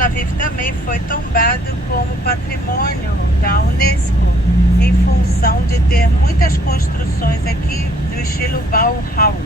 Tel Aviv também foi tombado como patrimônio da Unesco, em função de ter muitas construções aqui do estilo Bauhaus.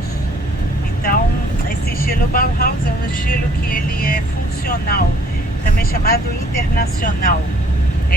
Então, esse estilo Bauhaus é um estilo que ele é funcional, também chamado internacional.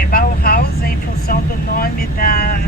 Bauhaus em função do nome da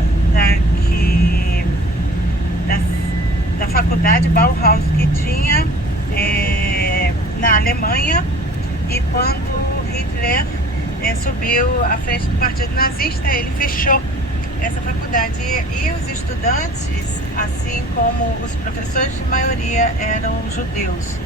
faculdade Bauhaus que tinha na Alemanha, e quando Hitler subiu à frente do partido nazista, ele fechou essa faculdade, e os estudantes, assim como os professores, de maioria eram judeus,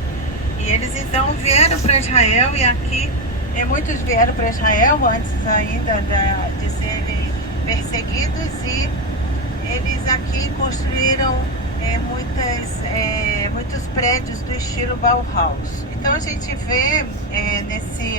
e eles então vieram para Israel, e aqui muitos vieram para Israel antes ainda de serem perseguidos, e eles aqui construíram muitos prédios do estilo Bauhaus. Então a gente vê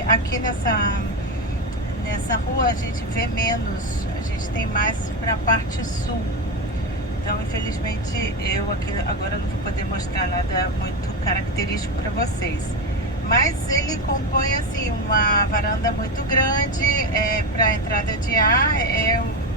aqui nessa rua, a gente vê menos, a gente tem mais para a parte sul. Então, infelizmente, eu aqui agora não vou poder mostrar nada muito característico para vocês. Mas ele compõe assim uma varanda muito grande para entrada de ar,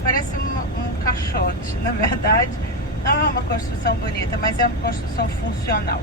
parece um caixote, na verdade. Não é uma construção bonita, mas é uma construção funcional.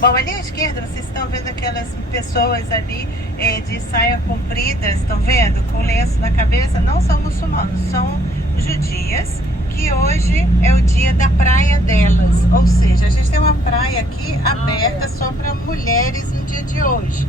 Bom, ali à esquerda vocês estão vendo aquelas pessoas ali de saia comprida, estão vendo? Com lenço na cabeça. Não são muçulmanos, são judias, que hoje é o dia da praia delas. Ou seja, a gente tem uma praia aqui aberta só para mulheres no dia de hoje.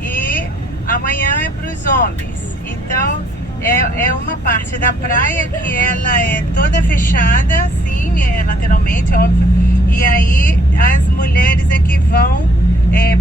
E amanhã é para os homens. Então, é uma parte da praia que ela é toda fechada, assim, lateralmente, óbvio. E aí as mulheres é que vão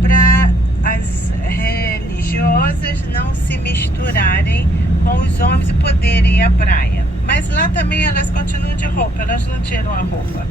para as religiosas não se misturarem com os homens e poderem ir à praia. Mas lá também elas continuam de roupa, elas não tiram a roupa.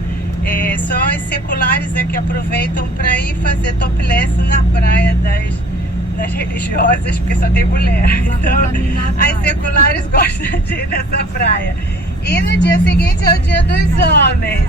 Só as seculares é que aproveitam para ir fazer topless na praia das religiosas, porque só tem mulher. Então, as seculares gostam de ir nessa praia. E no dia seguinte é o dia dos homens.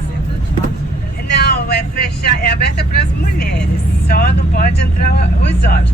Não, é aberta para as mulheres, só não pode entrar os homens.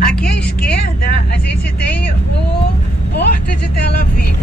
Aqui à esquerda a gente tem o Porto de Tel Aviv.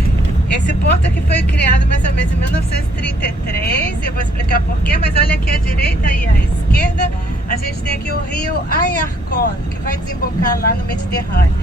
Esse porto aqui foi criado mais ou menos em 1933, eu vou explicar porquê, mas olha aqui à direita e à esquerda, a gente tem aqui o rio Ayarkon, que vai desembocar lá no Mediterrâneo.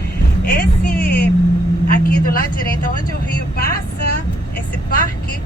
Esse aqui do lado direito, onde o rio passa, esse parque,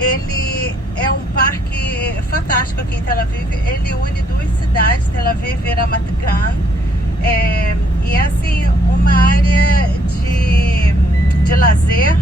ele é um parque fantástico aqui em Tel Aviv. Ele une duas cidades, Tel Aviv e Ramat Gan, e é assim uma área de lazer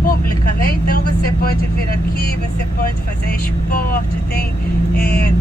pública, né? Então você pode vir aqui, você pode fazer esporte, tem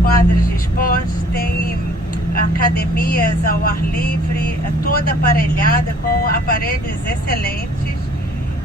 quadras de esporte, tem academias ao ar livre, toda aparelhada com aparelhos excelentes,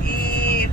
e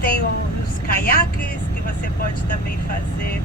tem os caiaques que você pode também fazer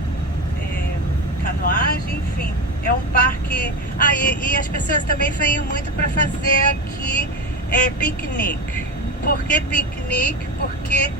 canoagem, enfim, é um parque. E as pessoas também vêm muito para fazer aqui piquenique. Por que piquenique? Porque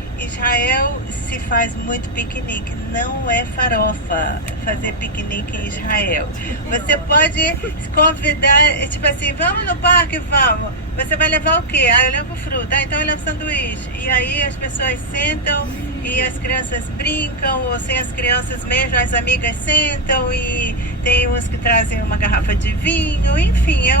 Israel se faz muito piquenique, não é farofa fazer piquenique em Israel. Você pode convidar, tipo assim, vamos no parque? Vamos. Você vai levar o quê? Eu levo fruta. Então eu levo sanduíche. E aí as pessoas sentam e as crianças brincam, ou sem as crianças mesmo, as amigas sentam, e tem uns que trazem uma garrafa de vinho, enfim, é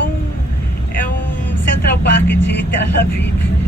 um Central Park de Tel Aviv.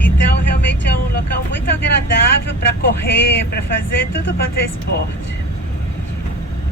Então, realmente é um local muito agradável para correr, para fazer tudo quanto é esporte.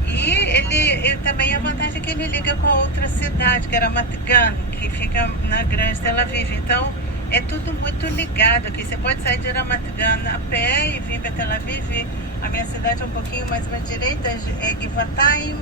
E ele também, a vantagem é que ele liga com outra cidade, que era Ramat Gan, que fica na grande Tel Aviv. Então, é tudo muito ligado aqui. Você pode sair de Ramat Gan a pé e vir para Tel Aviv. A minha cidade é um pouquinho mais à direita, é Givatayim.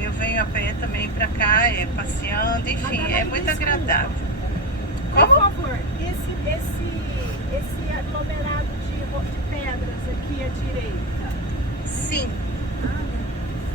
Eu venho a pé também para cá, passeando, enfim, é muito agradável. Por favor, esse aglomerado de pedras aqui à direita. Sim.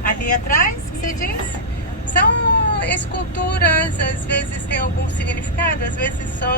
Ali atrás, que você diz? São esculturas, às vezes tem algum significado, às vezes só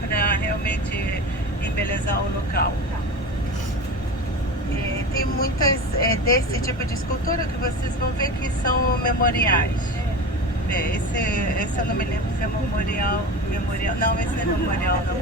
para realmente embelezar o local. Tem muitas desse tipo de escultura que vocês vão ver que são memoriais. Esse eu não me lembro se é memorial. Não, esse não é memorial, não.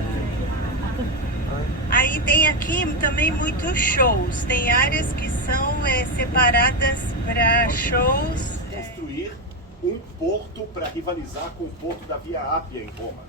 Aí tem aqui também muitos shows. Tem áreas que são separadas para shows. Construir um porto para rivalizar com o porto da Via Ápia em Roma.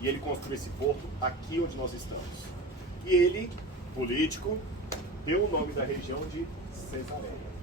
E ele construiu esse porto aqui onde nós estamos. E ele, político, deu o nome da região de Cesareia.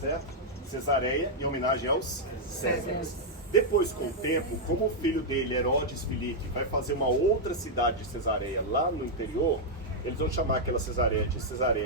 Certo? Cesareia em homenagem aos Césares. Depois, com o tempo, como o filho dele, Herodes Filipe, vai fazer uma outra cidade de Cesareia lá no interior, eles vão chamar aquela Cesareia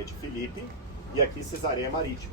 de Filipe e aqui Cesareia Marítima,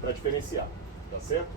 para diferenciar, tá certo?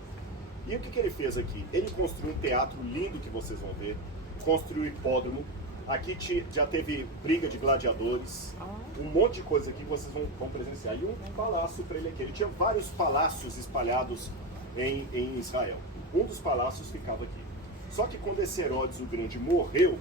E o que ele fez aqui? Ele construiu um teatro lindo que vocês vão ver, construiu um hipódromo, aqui já teve briga de gladiadores, um monte de coisa aqui que vocês vão presenciar. E um palácio para ele aqui. Ele tinha vários palácios espalhados em Israel. Um dos palácios ficava aqui. Só que quando esse Herodes o Grande morreu,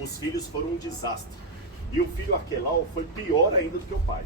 os filhos foram um desastre. E o filho Arquelau foi pior ainda do que o pai.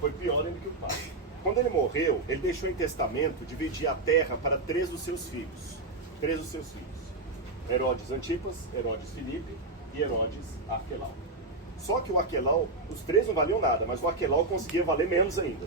Foi pior ainda que o pai. Quando ele morreu, ele deixou em testamento dividir a terra para 3 dos seus filhos. 3 dos seus filhos. Herodes Antipas, Herodes Filipe e Herodes Arquelau. Só que o Arquelau, os 3 não valiam nada, mas o Arquelau conseguia valer menos ainda.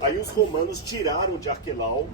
Aí os romanos tiraram de Arquelau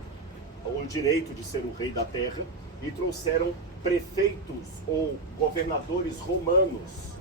o direito de ser o rei da terra e trouxeram prefeitos ou governadores romanos.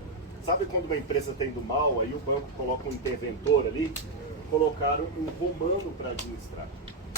Sabe quando uma empresa está indo mal, aí o banco coloca um interventor ali? Colocaram um romano para administrar.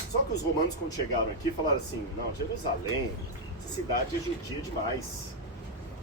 Só que os romanos, quando chegaram aqui, falaram assim: não, Jerusalém, essa cidade é judia demais,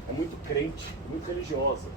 é muito crente, muito religiosa.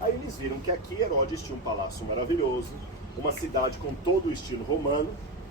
Aí eles viram que aqui Herodes tinha um palácio maravilhoso, uma cidade com todo o estilo romano,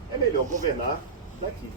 é melhor governar daqui.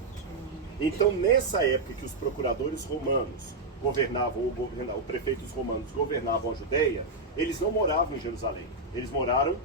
Então, nessa época que os procuradores romanos governavam, ou prefeitos romanos governavam a Judeia, eles não moravam em Jerusalém, eles moraram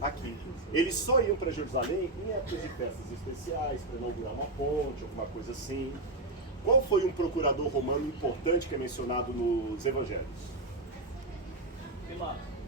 aqui. Eles só iam para Jerusalém em épocas de festas especiais, para inaugurar uma ponte, alguma coisa assim. Qual foi um procurador romano importante que é mencionado nos evangelhos?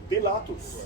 Pilatos.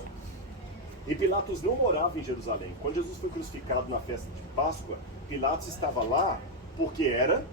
E Pilatos não morava em Jerusalém. Quando Jesus foi crucificado na festa de Páscoa, Pilatos estava lá porque era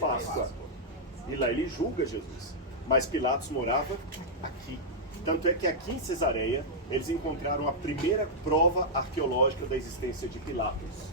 Páscoa. E lá ele julga Jesus. Mas Pilatos morava aqui. Tanto é que aqui em Cesareia, eles encontraram a primeira prova arqueológica da existência de Pilatos,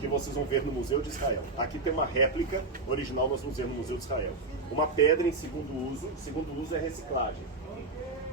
que vocês vão ver no Museu de Israel. Aqui tem uma réplica original, nós vamos ver no Museu de Israel. Uma pedra em segundo uso é reciclagem,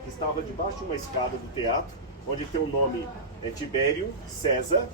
que estava debaixo de uma escada do teatro, onde tem o nome Tibério, César,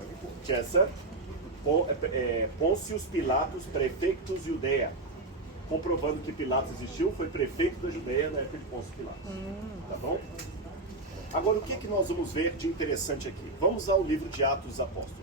Pôncio Pilatos, prefeitos Judeia, comprovando que Pilatos existiu, foi prefeito da Judeia na época de Pôncio Pilatos. Tá bom? Agora, o que nós vamos ver de interessante aqui? Vamos ao livro de Atos dos Apóstolos.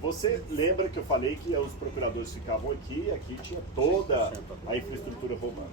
Você lembra que eu falei que os procuradores ficavam aqui, e aqui tinha toda a infraestrutura romana.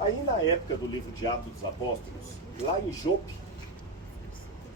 Aí, na época do livro de Atos dos Apóstolos, lá em Jope,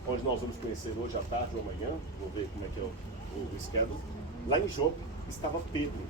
onde nós vamos conhecer hoje à tarde ou amanhã, vou ver como é que é o schedule, lá em Jope estava Pedro.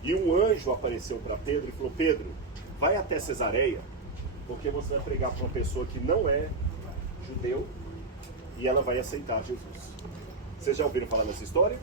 E um anjo apareceu para Pedro e falou: Pedro, vai até Cesareia, porque você vai pregar para uma pessoa que não é judeu e ela vai aceitar Jesus. Vocês já ouviram falar nessa história?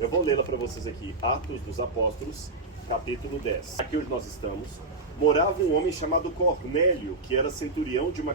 Eu vou lê-la para vocês aqui. Atos dos Apóstolos, capítulo 10. Aqui onde nós estamos, morava um homem chamado Cornélio, que era centurião de uma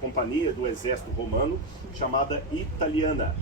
companhia do exército romano chamada Italiana.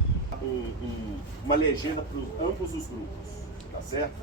Uma legenda para ambos os grupos. Tá certo?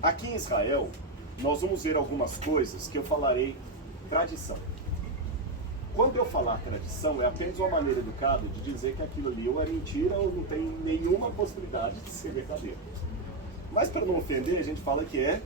Aqui em Israel, nós vamos ver algumas coisas que eu falarei tradição. Quando eu falar tradição, é apenas uma maneira educada de dizer que aquilo ali ou é mentira ou não tem nenhuma possibilidade de ser verdadeiro. Mas para não ofender, a gente fala que é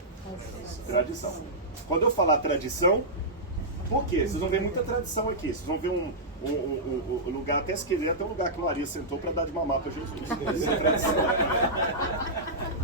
tradição. Quando eu falar tradição, por quê? Vocês vão ver muita tradição aqui. Vocês vão ver um lugar, até se quiser, até um lugar que Maria sentou para dar de mamar para Jesus. Isso é tradição.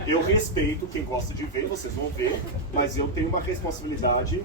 Eu respeito quem gosta de ver, vocês vão ver, mas eu tenho uma responsabilidade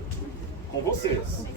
com vocês.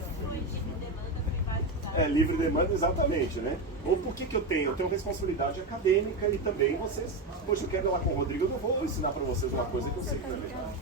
Livre demanda, exatamente, né? Ou por que eu tenho? Eu tenho responsabilidade acadêmica e também vocês... Poxa, eu quero ir lá com o Rodrigo, eu não vou ensinar para vocês uma coisa que eu sei que não é verdade.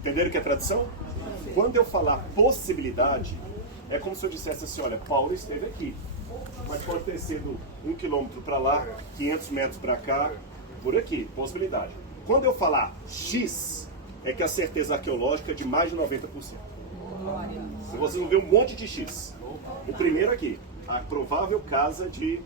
Entenderam o que é tradição? Quando eu falar possibilidade, é como se eu dissesse assim: olha, Paulo esteve aqui, mas pode ter sido 1 quilômetro para lá, 500 metros para cá, por aqui, possibilidade. Quando eu falar X, é que a certeza arqueológica é de mais de 90%. Se vocês vão ver um monte de X. O primeiro aqui, a provável casa de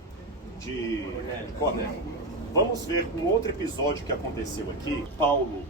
Cornélio. Vamos ver um outro episódio que aconteceu aqui. Paulo,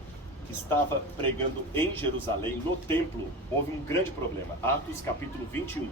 que estava pregando em Jerusalém, no templo, houve um grande problema. Atos capítulo 21.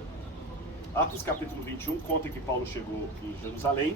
Atos capítulo 21 conta que Paulo chegou em Jerusalém,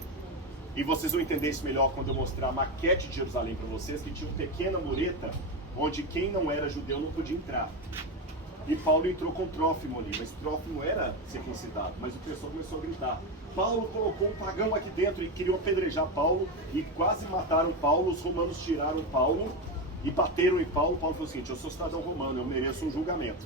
e vocês vão entender isso melhor quando eu mostrar a maquete de Jerusalém para vocês, que tinha uma pequena mureta, onde quem não era judeu não podia entrar. E Paulo entrou com Trófimo ali, mas Trófimo era circuncidado, mas o pessoal começou a gritar. Paulo colocou um pagão aqui dentro e queriam apedrejar Paulo, e quase mataram Paulo. Os romanos tiraram Paulo e bateram em Paulo. Paulo falou o seguinte: eu sou cidadão romano, eu mereço um julgamento.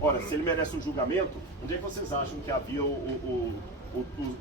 Ora, se ele merece um julgamento, onde é que vocês acham que havia o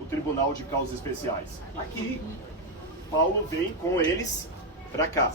tribunal de causas especiais? Aqui. Paulo vem com eles para cá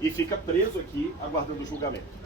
e fica preso aqui aguardando o julgamento.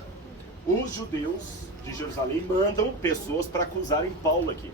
Os judeus de Jerusalém mandam pessoas para acusarem Paulo aqui.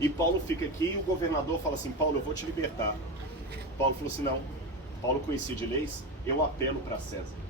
E Paulo fica aqui e o governador fala assim: Paulo, eu vou te libertar. Paulo falou assim: não. Paulo conhecia de leis, eu apelo para César.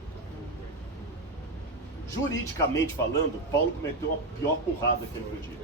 Juridicamente falando, Paulo cometeu a pior burrada que ele podia.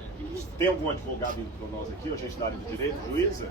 Tem algum advogado indo para nós aqui, ou gente da área do direito, juíza?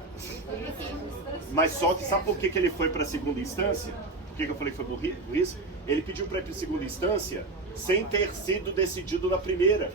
Mas só que sabe por que ele foi para a segunda instância? Por que eu falei que foi burrice? Ele pediu para ir para a segunda instância sem ter sido decidido na primeira.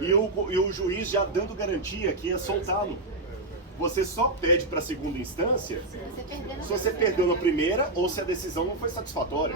E o juiz já dando garantia que ia soltá-lo. Você só pede para a segunda instância se você perdeu na primeira ou se a decisão não foi satisfatória.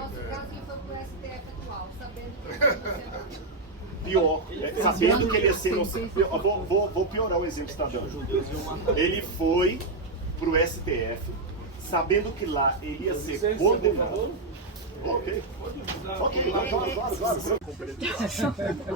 Pior, sabendo que ele ia ser inocente. Vou piorar o exemplo que está dando. Ele foi para o STF, sabendo que lá ele ia ser condenado. Ok. Claro.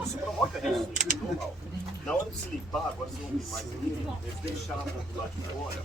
Isso provoca isso, normal. Na hora de se limpar, agora vocês vão ver mais aqui, eles deixavam do lado de fora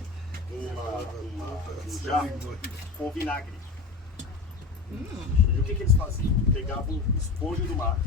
um jarro com vinagre. E o que eles faziam? Pegavam esponja do mar,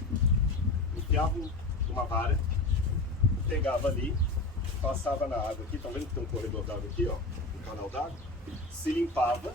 enfiavam numa vara, pegava ali, passava na água aqui, tá vendo que tem um corredor d'água aqui, ó, um canal d'água, se limpava,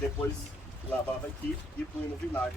depois lavava aqui e punha no vinagre.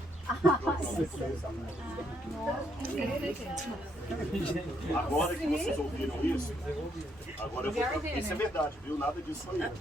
Agora que vocês ouviram isso, agora eu vou pra... Isso é verdade, viu? Nada disso foi eu.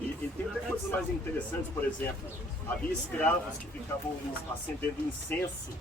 E tem até coisas mais interessantes, por exemplo, havia escravos que ficavam acendendo incenso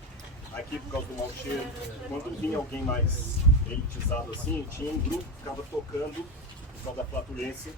aqui por causa do mau cheiro. Quando vinha alguém mais elitizado assim, tinha um grupo que ficava tocando por causa da flatulência.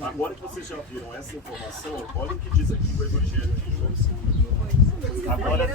Agora que vocês já viram essa informação, olha o que diz aqui o Evangelho de João. Agora,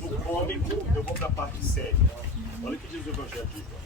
no cômico, eu vou para a parte séria. Olha o que diz o Evangelho de João.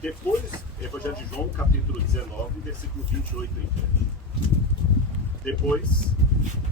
Depois, Evangelho de João, capítulo 19, versículo 28 em diante. Depois,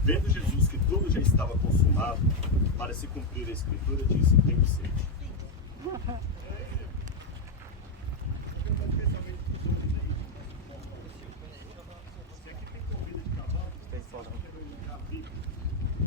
vendo Jesus que tudo já estava consumado, para se cumprir a Escritura, disse: tenho sede.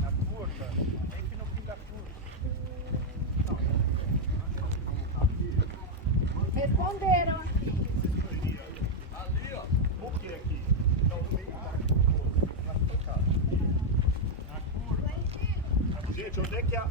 A curva, é que no fim da curva. Responderam aqui. Ali, ó. Por que aqui? Então, no meio da curva. Gente,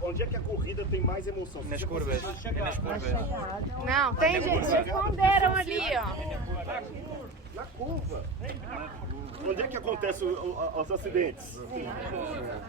onde é que a corrida tem mais emoção? Nas curvas. Não, tem gente. Responderam ali, ó. Na curva. Onde é que acontecem os acidentes?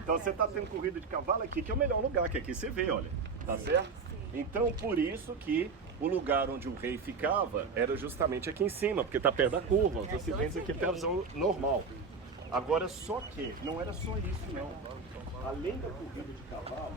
Então você está tendo corrida de cavalo aqui, que é o melhor lugar, que aqui você vê, olha. Tá certo? Então por isso que o lugar onde o rei ficava era justamente aqui em cima, porque está perto da curva. Os acidentes aqui é a visão normal. Agora só que não era só isso não. Além da corrida de cavalo,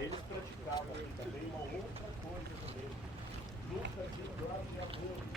eles praticavam também uma outra coisa também. Luta de gladiadores.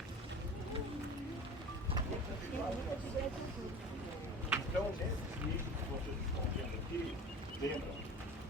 Então, nesse vídeo que vocês estão vendo aqui, lembra?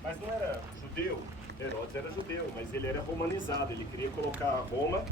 Mas não era judeu, Herodes era judeu, mas ele era romanizado, ele queria colocar Roma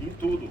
em tudo.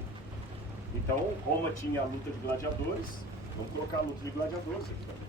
Então, Roma tinha a luta de gladiadores, vamos colocar a luta de gladiadores aqui também.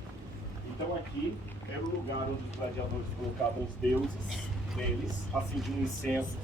Então, aqui era o lugar onde os gladiadores colocavam os deuses deles, acendiam incensos,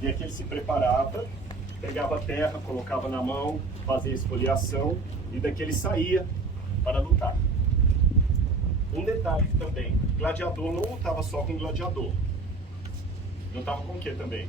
e aqui ele se preparava, pegava a terra, colocava na mão, fazia esfoliação, e daqui ele saía para lutar. Um detalhe também, gladiador não lutava só com gladiador. Lutava com o que também?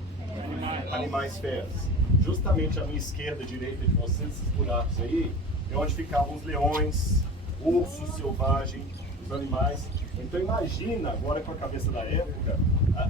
Animais feras. Justamente à minha esquerda e direita de vocês, esses buracos aí, é onde ficavam os leões, ursos selvagens, os animais. Então imagina, agora com a cabeça da época,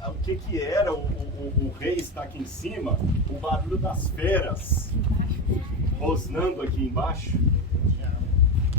o que era o rei estar aqui em cima, o barulho das feras rosnando aqui embaixo.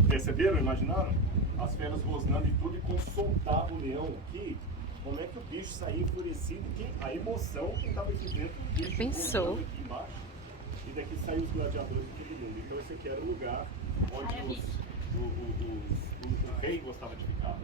Perceberam? Imaginaram? As feras rosnando e tudo, e quando soltava o leão aqui, como é que o bicho saía enfurecido? A emoção que estava aqui dentro, o bicho Pensou. rosnando aqui embaixo, e daqui saíam os gladiadores de todo mundo. Então esse aqui era o lugar onde o rei gostava de ficar.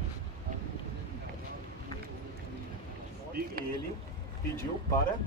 E ele pediu para,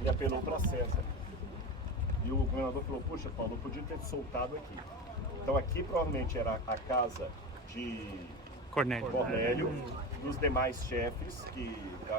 ele apelou para César. E o governador falou, poxa Paulo, eu podia ter te soltado aqui. Então aqui provavelmente era a casa de Cornélio, dos demais chefes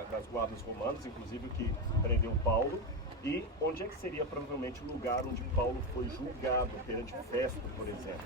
das guardas romanas, inclusive o que prendeu Paulo. E onde é que seria provavelmente o lugar onde Paulo foi julgado perante Festo, por exemplo?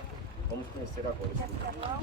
Vamos conhecer agora esse lugar.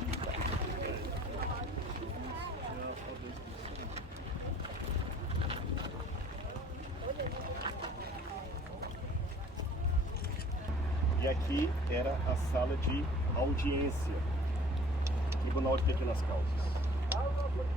E aqui era a sala de audiência, Tribunal de Pequenas Causas.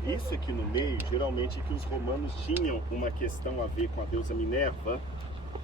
Isso aqui no meio, geralmente, é que os romanos tinham uma questão a ver com a deusa Minerva,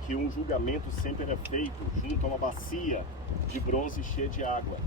que um julgamento sempre era feito junto a uma bacia de bronze cheia de água,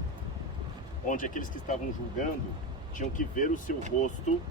onde aqueles que estavam julgando tinham que ver o seu rosto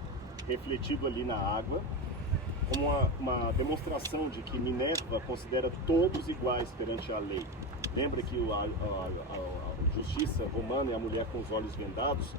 refletido ali na água, como uma demonstração de que Minerva considera todos iguais perante a lei. Lembra que a justiça romana é a mulher com os olhos vendados,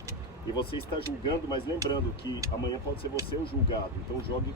e você está julgando, mas lembrando que amanhã pode ser você o julgado, então julgue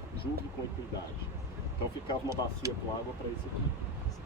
com equidade. Então ficava uma bacia com água para esse aqui.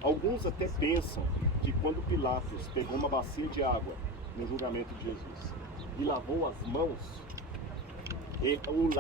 Alguns até pensam que quando Pilatos pegou uma bacia de água no julgamento de Jesus e lavou as mãos,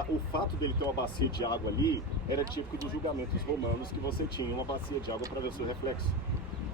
o fato dele ter uma bacia de água ali era típico dos julgamentos romanos, que você tinha uma bacia de água para ver o seu reflexo.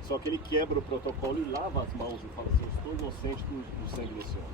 Só que ele quebra o protocolo e lava as mãos e fala assim, eu estou inocente do sangue desse homem.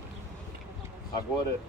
Agora,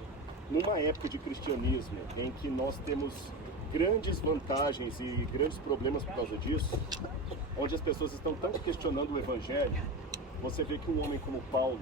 numa época de cristianismo em que nós temos grandes vantagens e grandes problemas por causa disso, onde as pessoas estão tanto questionando o Evangelho, você vê que um homem como Paulo,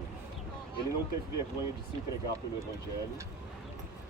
ele não teve vergonha de se entregar pelo Evangelho,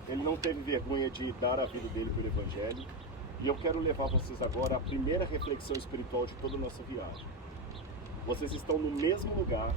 ele não teve vergonha de dar a vida dele pelo Evangelho, e eu quero levar vocês agora à primeira reflexão espiritual de toda a nossa viagem. Vocês estão no mesmo lugar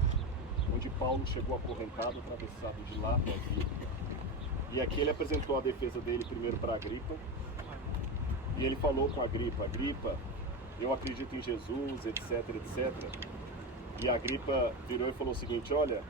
onde Paulo chegou acorrentado, atravessado de lá para aqui. E aqui ele apresentou a defesa dele primeiro para Agripa. E ele falou com Agripa, eu acredito em Jesus, etc, etc. E Agripa virou e falou o seguinte, olha,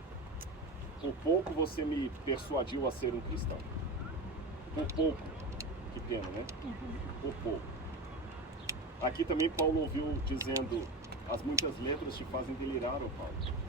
por pouco você me persuadiu a ser um cristão. Por pouco. Que pena, né? Por pouco. Aqui também Paulo ouviu dizendo, as muitas letras te fazem delirar, ó Paulo.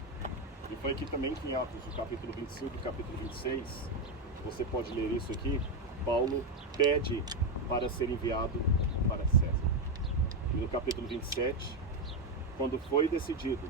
E foi aqui também que em Atos, no capítulo 25 e capítulo 26, você pode ler isso aqui, Paulo pede para ser enviado para César. E no capítulo 27, quando foi decidido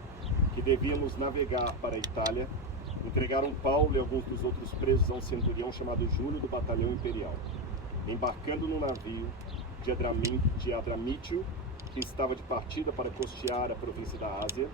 que devíamos navegar para a Itália, entregaram Paulo e alguns dos outros presos a um centurião chamado Júlio do batalhão imperial. Embarcando no navio de Adramítio, que estava de partida para costear a província da Ásia,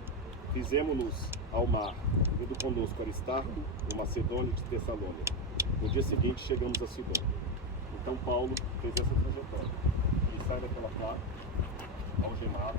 fizemos-nos ao mar, tendo conosco Aristarco, o Macedônio de Tessalônica. No dia seguinte chegamos a Sidônia. Então Paulo fez essa trajetória. Ele sai daquela placa, algemado,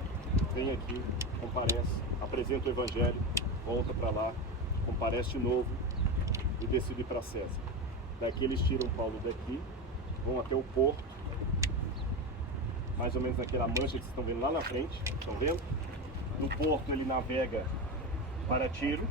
vem aqui, comparece, apresenta o Evangelho, volta para lá, comparece de novo e decide ir para César. Daqui eles tiram Paulo daqui, vão até o porto, mais ou menos naquela mancha que vocês estão vendo lá na frente, estão vendo? No porto ele navega para Tiro,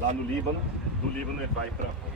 lá no Líbano, do Líbano ele vai para Roma.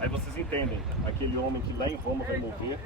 Aí vocês entendem, aquele homem que lá em Roma vai morrer,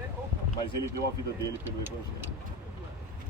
mas ele deu a vida dele pelo Evangelho.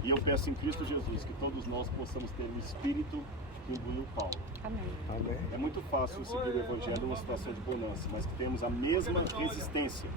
E eu peço em Cristo Jesus que todos nós possamos ter o espírito que engoliu Paulo. Amém. É muito fácil seguir o Evangelho numa situação de bonança, mas que temos a mesma resistência,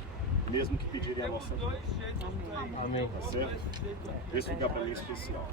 mesmo que pedirem a nossa vida. Amém. Tá certo? Esse lugar para mim é especial.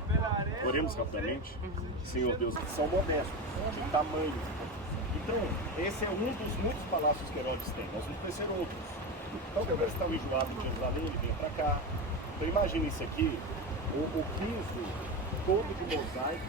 Oremos rapidamente. Senhor Deus, que são modestos, de tamanhos, Então, esse é um dos muitos palácios que Herodes tem. Nós vamos conhecer outros. Então, Herodes estava enjoado de Jerusalém, ele vem para cá. Então, imagina isso aqui, o piso todo de mosaico.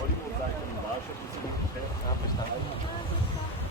Olha o mosaico ali embaixo, aqui você tem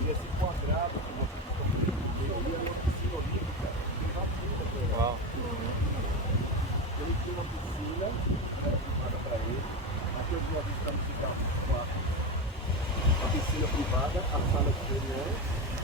e esse quadrado que você está vendo ali é uma piscina olímpica. Tem vacina para ele. Uau. Ele tem uma piscina privada para ele. Aqui onde nós estamos de carro quarto. A piscina privada, a sala de reunião,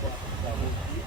aqui.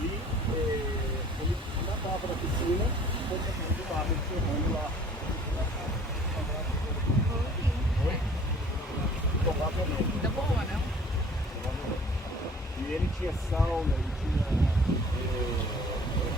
E ele nadava na piscina, foi tomando água de ferrando lá. Oi? Provavelmente. Tá boa, né? E ele tinha sauna, ele tinha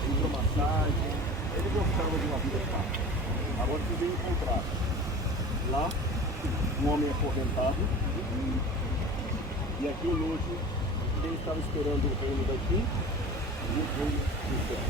hidromassagem, ele gostava de uma vida fácil. Agora vocês vêm encontrar lá um homem acorrentado e aqui o luxo, quem estava esperando o reino daqui e o reino do céu.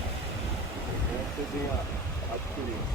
Então você vê a diferença.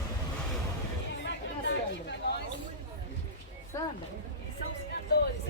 Sandra? São os cantores.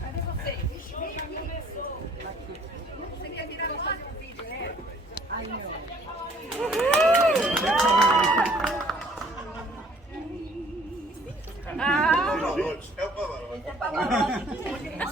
Cadê vocês? Você quer virar fazer um vídeo, né? Aí, não.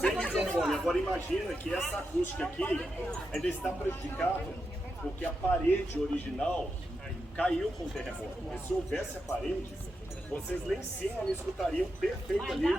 Sem microfone. Agora imagina que essa acústica aqui ainda está prejudicada porque a parede original caiu com o terremoto. E se houvesse a parede, vocês lá em cima me escutariam perfeito ali.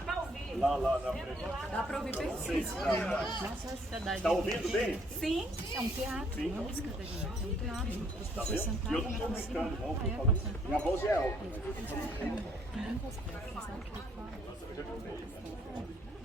Lá na frente. Dá pra ouvir Não sei se perfeito. tá ouvindo bem? Sim, é um teatro, não é música da gente, é um teatro. As Tá pessoas vendo? E eu não estou sentadas brincando, não. Tô falando. Minha voz é alta.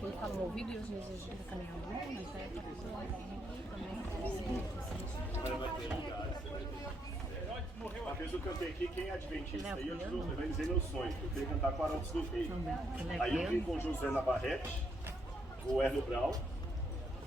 Ele fala no ouvido e às vezes a gente tá caminhando, mas aí a pessoa também. Uma vez eu cantei aqui, quem é adventista aí, eu organizei meu sonho. Eu queria cantar com Arautos do Rei. Aí eu vim com o José Navarrete, o Erno Brau,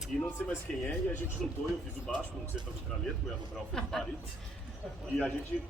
e não sei mais quem é, e a gente juntou, eu fiz o baixo, não sei fazer pra letra, o Erno Brau fez o parito. E a gente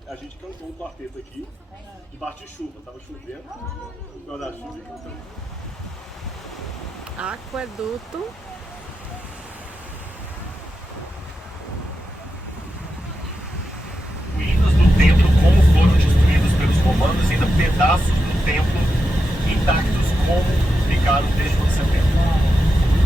cantou um quarteto aqui, debaixo de chuva, tava chovendo, no da chuva e cantando. Aqueduto. Ruínas do templo, como foram destruídos pelos romanos, e ainda pedaços do templo intactos, como ficaram desde o setembro.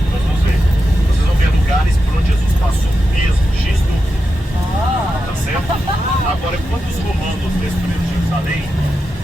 Nós vamos ver. Vocês vão ver lugares por onde Jesus passou mesmo, gisto. Tá certo? Agora, quando os romanos destruíram Jerusalém,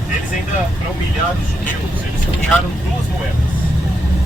eles ainda, para humilhar os judeus, eles colocaram duas moedas.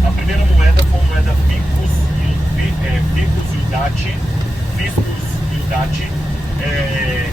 A primeira moeda foi a moeda Vicus Iudate,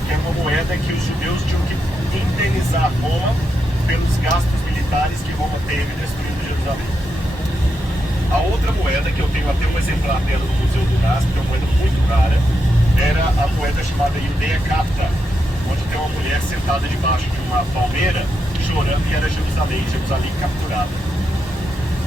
que era uma moeda que os judeus tinham que indenizar Roma pelos gastos militares que Roma teve destruindo Jerusalém. A outra moeda, que eu tenho até um exemplar dela no Museu do NASP, que é uma moeda muito rara, era a moeda chamada Iudeia Capta, onde tem uma mulher sentada debaixo de uma palmeira, chorando, e era Jerusalém capturada.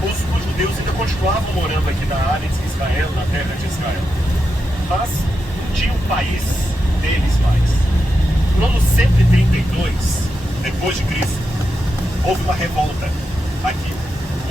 Os judeus ainda continuavam morando aqui na área de Israel, na terra de Israel, mas não tinha um país deles mais. No ano 132 depois de Cristo, houve uma revolta aqui.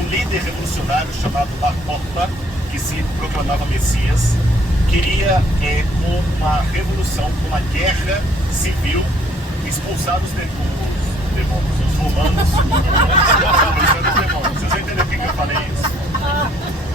Um líder revolucionário chamado Bar Kokhba, que se proclamava Messias, queria com uma revolução, com uma guerra civil, expulsar os demônios, os romanos. Vocês vão entender por que eu falei isso?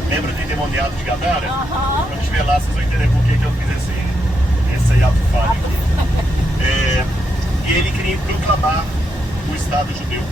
Lembra do endemoniado de Gadara? Quando estiver lá, vocês vão entender por que eu fiz esse ato falho aqui. E ele queria proclamar o Estado judeu.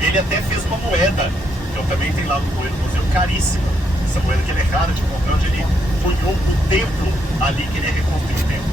Ele até fez uma moeda, que eu também tenho lá no museu, caríssima. Essa moeda que ele é rara de comprar, onde ele punhou o templo ali, que ele ia reconstruir o templo.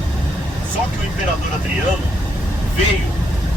Só que o imperador Adriano veio,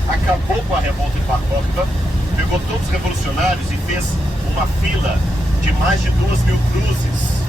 acabou com a revolta de Bar Kokhba, pegou todos os revolucionários e fez uma fila de mais de 2.000 cruzes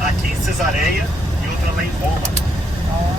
aqui em Cesareia e outra lá em Roma.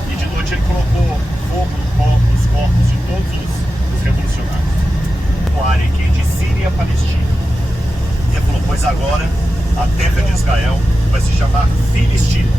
E de noite ele colocou fogo nos corpos de todos os revolucionários. Uma área aqui de Síria e Palestina. E ele falou, pois agora a terra de Israel vai se chamar Filistina.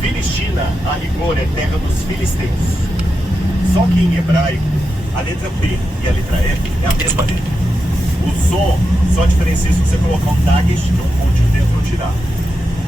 Filistina, a rigor, é terra dos filisteus. Só que em hebraico, a letra P e a letra E é a mesma letra. O som só diferencia se você colocar um dagesh, que é um pontinho dentro, ou tirar.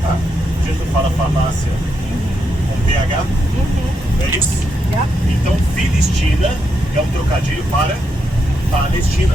Ah, a gente não fala farmácia com PH, não é isso? Então, Filistina é um trocadilho para Palestina.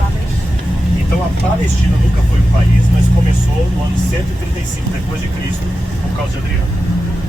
Então, a Palestina nunca foi um país, mas começou no ano 135 depois de Cristo, por causa de Adriano.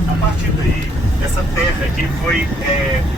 A partir daí, essa terra aqui foi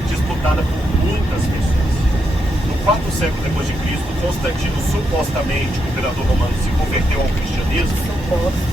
disputada por muitas pessoas. No 4º século depois de Cristo, Constantino, supostamente, o imperador romano, se converteu ao cristianismo.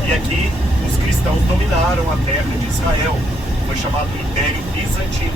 E aqui, os cristãos dominaram a terra de Israel. Foi chamado Império Bizantino.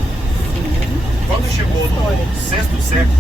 Quando chegou no 6º século,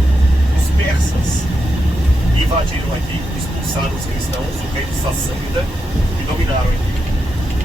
os persas invadiram aqui, expulsaram os cristãos, o rei de Sassânida, e dominaram aqui.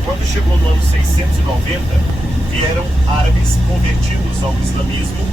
Quando chegou no ano 690, vieram árabes convertidos ao islamismo,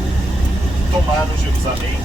tomaram Jerusalém,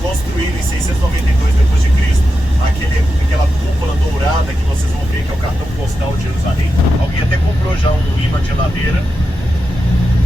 construíram em 692 depois de Cristo aquela cúpula dourada que vocês vão ver que é o cartão postal de Jerusalém. Alguém até comprou já um imã de geladeira.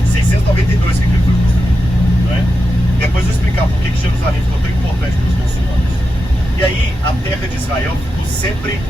692 que ele foi construído, não é? Depois eu vou explicar por que Jerusalém ficou tão importante para os muçulmanos. E aí a terra de Israel ficou sempre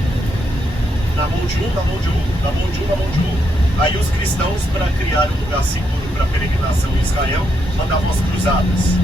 na mão de um, na mão de um, na mão de um, na mão de um. Aí os cristãos, para criar um lugar seguro para peregrinação em Israel, mandavam as cruzadas.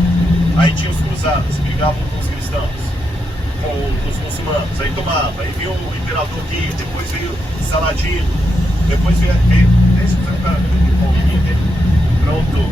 Aí tinha os cruzadas, brigavam com os cristãos, com os muçulmanos, aí tomava, aí veio o imperador aqui, depois veio Saladino, depois veio pronto,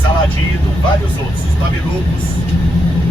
Saladino, vários outros, os mamelucos.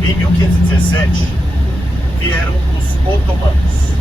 Em 1517 vieram os otomanos.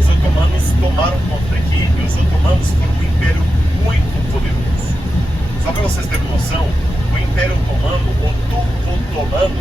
Os otomanos tomaram conta daqui e os otomanos foram um império muito poderoso. Só para vocês terem noção, o Império Otomano, o Turco Otomano,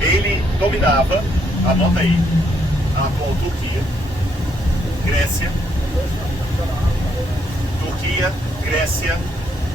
ele dominava, anota aí, a atual Turquia, Grécia,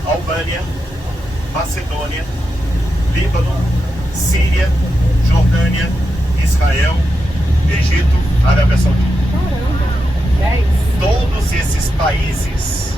Albânia, Macedônia, Líbano, Síria, Jordânia, Israel, Egito, Arábia Saudita. Todos esses países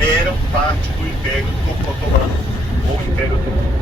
eram parte do Império Turco-Otomano, ou Império Turco.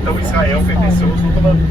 Então Israel pertenceu aos otomanos.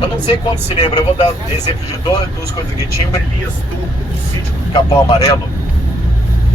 Eu não sei quanto se lembra, eu vou dar exemplo de duas coisas aqui. Tinha o Elias Turco, do sítio do Capão Amarelo,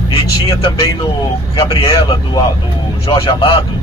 e tinha também no Gabriela, do Jorge Amado,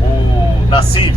o Nassif.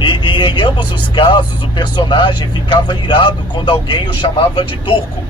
E em ambos os casos, o personagem ficava irado quando alguém o chamava de turco.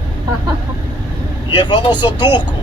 E ele falou, não sou turco,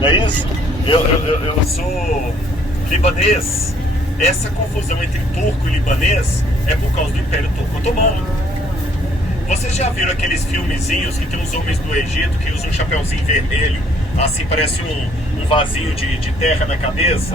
não é isso? Eu sou libanês. Essa confusão entre turco e libanês é por causa do Império Turco-Otomano. Vocês já viram aqueles filmezinhos que tem uns homens do Egito que usam um chapeuzinho vermelho, assim parece um vasinho de terra na cabeça?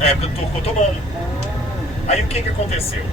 É época do Turco-Otomano. Aí o que aconteceu?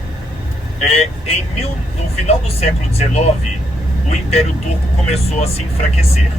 No final do século XIX, o Império Turco começou a se enfraquecer.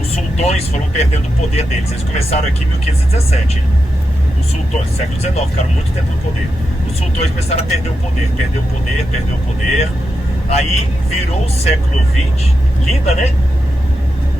Os sultões foram perdendo o poder deles. Eles começaram aqui em 1517. Os sultões, século XIX, ficaram muito tempo no poder. Os sultões começaram a perder o poder. Perdeu o poder. Aí virou o século XX. Linda, né?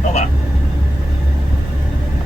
Olha lá.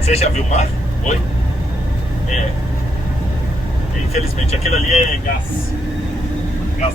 Você já viu o mar? Oi? Infelizmente, aquilo ali é gás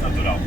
natural.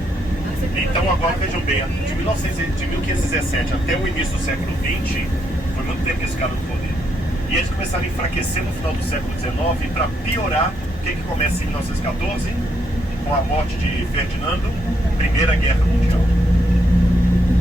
Então agora vejam bem, de 1517 até o início do século XX, foi muito tempo que esse cara no poder. E eles começaram a enfraquecer no final do século XIX, e para piorar, o que começa em 1914? Com a morte de Ferdinando, Primeira Guerra Mundial.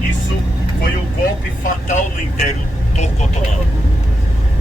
Isso foi o golpe fatal no Império Turco-Otomano.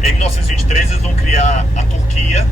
Em 1923 eles vão criar a Turquia.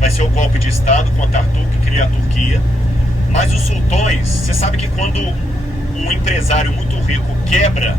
Vai ser o golpe de Estado com a Atatürk, que cria a Turquia. Mas os sultões, você sabe que quando um empresário muito rico quebra,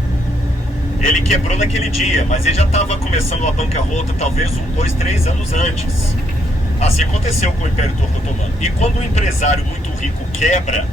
ele quebrou naquele dia, mas ele já estava começando a bancarrota talvez 2, 3 anos antes. Assim aconteceu com o Império Turco-Otomano. E quando um empresário muito rico quebra,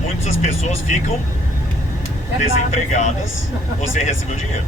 muitas pessoas ficam desempregadas ou sem receber o dinheiro.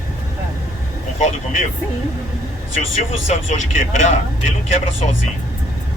Concorda comigo? Sim. Se o Silvio Santos hoje quebrar, ele não quebra sozinho.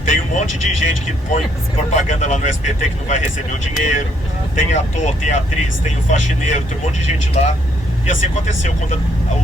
Tem um monte de gente que põe propaganda lá no SBT que não vai receber o dinheiro. Tem ator, tem atriz, tem o faxineiro, tem um monte de gente lá. E assim aconteceu quando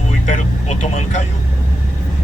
o Império Otomano caiu.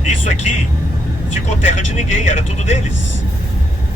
Isso aqui ficou terra de ninguém, era tudo deles.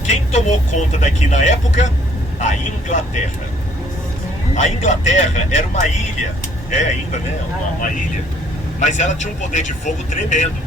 Quem tomou conta daqui na época? a Inglaterra. A Inglaterra era uma ilha, ainda, né? Uma ilha, mas ela tinha um poder de fogo tremendo.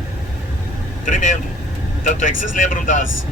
Tremendo. Tanto é que vocês lembram das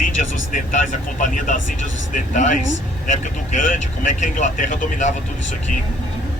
Índias Ocidentais, a Companhia das Índias Ocidentais, na época do Gandhi, como é que a Inglaterra dominava tudo isso aqui.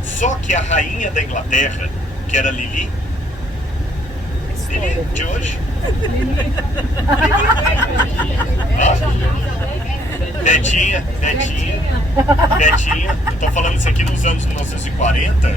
Só que a rainha da Inglaterra, que era Lili de hoje. Betinha. Eu tô falando isso aqui nos anos 1940.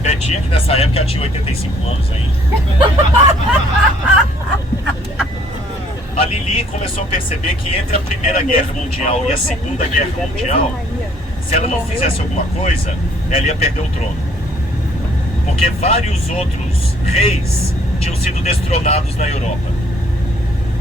Betinha, que nessa época ela tinha 85 anos aí. A Lili começou a perceber que entre a Primeira Guerra Mundial e a Segunda Guerra Mundial, se ela não fizesse alguma coisa, ela ia perder o trono. Porque vários outros reis tinham sido destronados na Europa.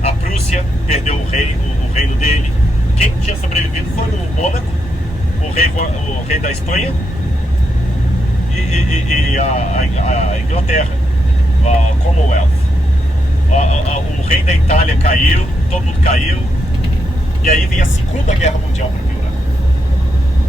A Prússia perdeu o reino dele. Quem tinha sobrevivido foi o Mônaco, o rei da Espanha, e a Inglaterra, a Commonwealth. O rei da Itália caiu, todo mundo caiu, e aí vem a Segunda Guerra Mundial para piorar.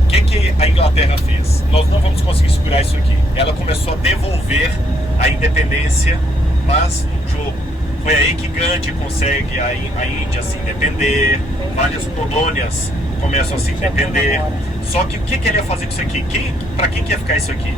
O que a Inglaterra fez? Nós não vamos conseguir segurar isso aqui. Ela começou a devolver a independência, mas no jogo. Foi aí que Gandhi consegue a Índia se independer, várias colônias começam a se independer. Só que o que ele ia fazer com isso aqui? Para quem que ia ficar isso aqui?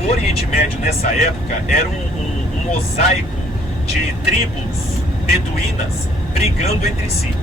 O Oriente Médio nessa época era um mosaico de tribos beduínas brigando entre si.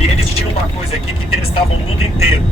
E eles tinham uma coisa aqui que interessavam o mundo inteiro.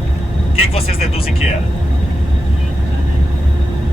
Quem que vocês deduzem que era?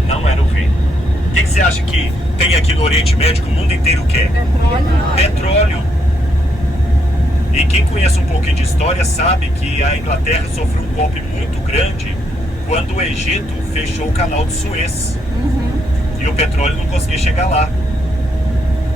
Não era o rei. O que você acha que tem aqui no Oriente Médio que o mundo inteiro quer? Petróleo. E quem conhece um pouquinho de história sabe que a Inglaterra sofreu um golpe muito grande quando o Egito fechou o canal de Suez. E o petróleo não conseguia chegar lá.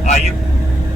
Aí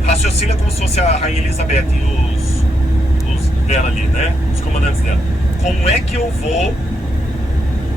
raciocina como se fosse a Rainha Elizabeth e os dela ali, né? Os comandantes dela. Como é que eu vou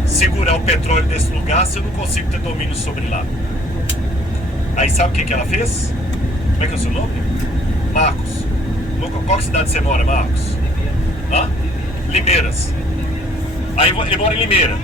segurar o petróleo desse lugar se eu não consigo ter domínio sobre lá? Aí sabe o que ela fez? Como é que é o seu nome? Marcos. Qual cidade você mora, Marcos? Hã? Limeiras. Aí ele mora em Limeira.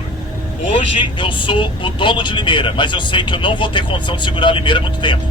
Hoje eu sou o dono de Limeira, mas eu sei que eu não vou ter condição de segurar a Limeira há muito tempo.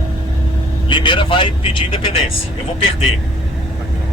Limeira vai pedir independência, eu vou perder.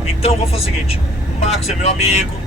Então eu vou fazer o seguinte: Marcos é meu amigo,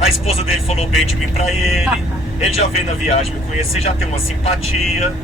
a esposa dele falou bem de mim pra ele, ele já veio na viagem me conhecer, já tem uma simpatia.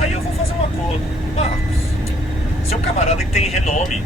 Aí eu vou fazer um acordo. Marcos, você é um camarada que tem renome,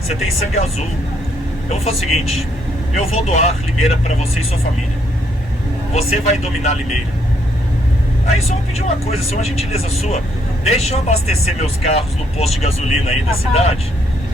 você tem sangue azul. Eu vou fazer o seguinte: eu vou doar Limeira pra você e sua família. Você vai dominar Limeira. Aí só vou pedir uma coisa, se é uma gentileza sua, deixa eu abastecer meus carros no posto de gasolina aí da cidade,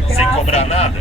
sem cobrar nada.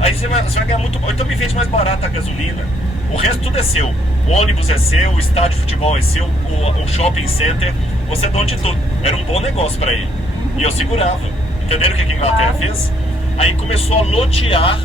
Aí você vai ganhar muito. Então me vende mais barata a gasolina. O resto tudo é seu. O ônibus é seu, o estádio de futebol é seu, o shopping center, você é dono de tudo. Era um bom negócio para ele. E eu segurava. Entenderam o que a Inglaterra fez? Aí começou a lotear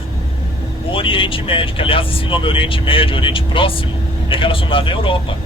o Oriente Médio, que aliás esse nome Oriente Médio, Oriente Próximo, é relacionado à Europa.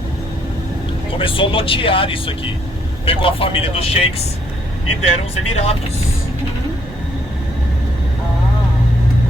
Começou a lotear isso aqui. Pegou a família dos sheiks e deram os Emirados.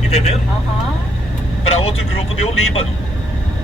Entendendo? Para outro grupo deu o Líbano.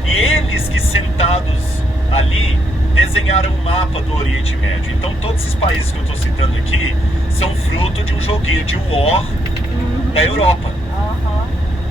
E eles que sentados ali desenharam um mapa do Oriente Médio. Então todos esses países que eu estou citando aqui são fruto de um joguinho de war da Europa.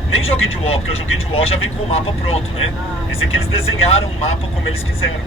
Nem joguinho de war, porque o joguinho de war já vem com o mapa pronto, né? Esse aqui eles desenharam um mapa como eles quiseram.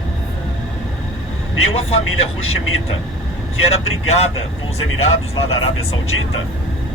E uma família Hashemita, que era brigada com os Emirados lá da Arábia Saudita,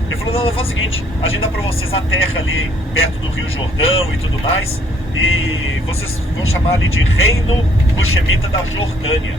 ele falou: não, faz o seguinte, a gente dá pra vocês a terra ali perto do Rio Jordão e tudo mais, e vocês vão chamar ali de Reino Hashemita da Jordânia.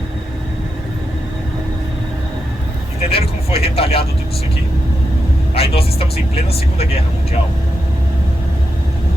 Entenderam como foi retalhado tudo isso aqui? Aí nós estamos em plena Segunda Guerra Mundial.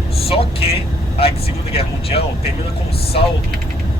Só que a Segunda Guerra Mundial termina com um saldo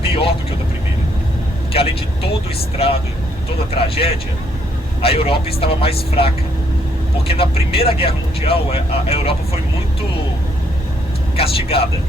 pior do que o da Primeira. Que além de todo o estrago, toda a tragédia, a Europa estava mais fraca. Porque na Primeira Guerra Mundial a Europa foi muito castigada.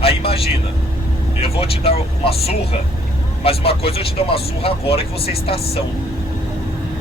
Aí imagina, eu vou te dar uma surra, mas uma coisa é eu te dar uma surra agora que você está são.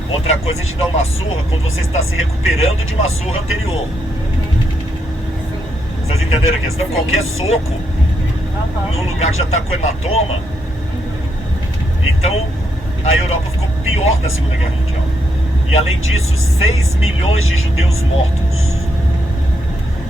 Outra coisa é te dar uma surra quando você está se recuperando de uma surra anterior. Vocês entenderam a questão? Qualquer soco num lugar que já está com hematoma. Então, a Europa ficou pior na Segunda Guerra Mundial. E além disso, 6 milhões de judeus mortos.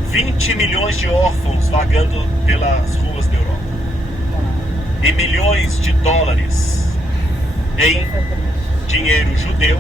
20 milhões de órfãos vagando pelas ruas da Europa. E milhões de dólares em dinheiro judeu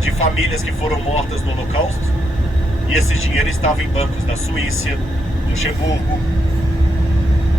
de famílias que foram mortas no Holocausto. E esse dinheiro estava em bancos da Suíça, Luxemburgo,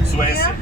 Suécia.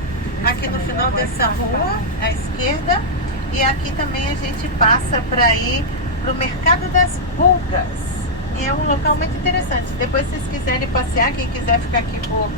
Aqui no final dessa rua, à esquerda, e aqui também a gente passa para ir para o Mercado das Pulgas. E é um local muito interessante. Depois, se vocês quiserem passear, quem quiser ficar aqui por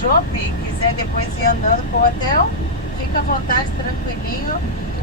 Jope, quiser depois ir andando para o hotel, fica à vontade, tranquilinho.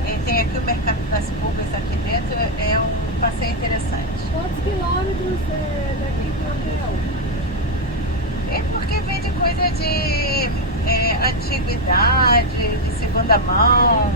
E tem aqui o Mercado das Pulgas aqui dentro, é um passeio interessante. Quantos quilômetros daqui para o hotel? É porque vende coisa de antiguidade, de segunda mão.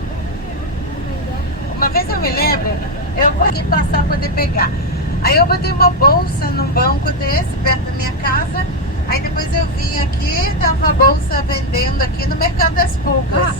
Uma vez eu me lembro, eu vou aqui passar para poder pegar. Aí eu botei uma bolsa num banco desse, perto da minha casa. Aí depois eu vim aqui, tava a bolsa vendendo aqui no Mercado das Pulgas.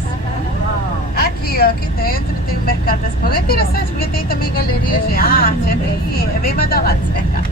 Aqui, ó, aqui dentro tem o Mercado das Pulgas. É interessante porque tem também galerias de arte, é bem badalado esse mercado.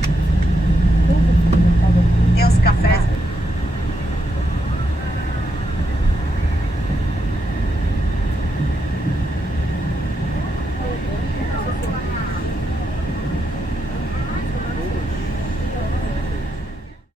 Tem uns cafés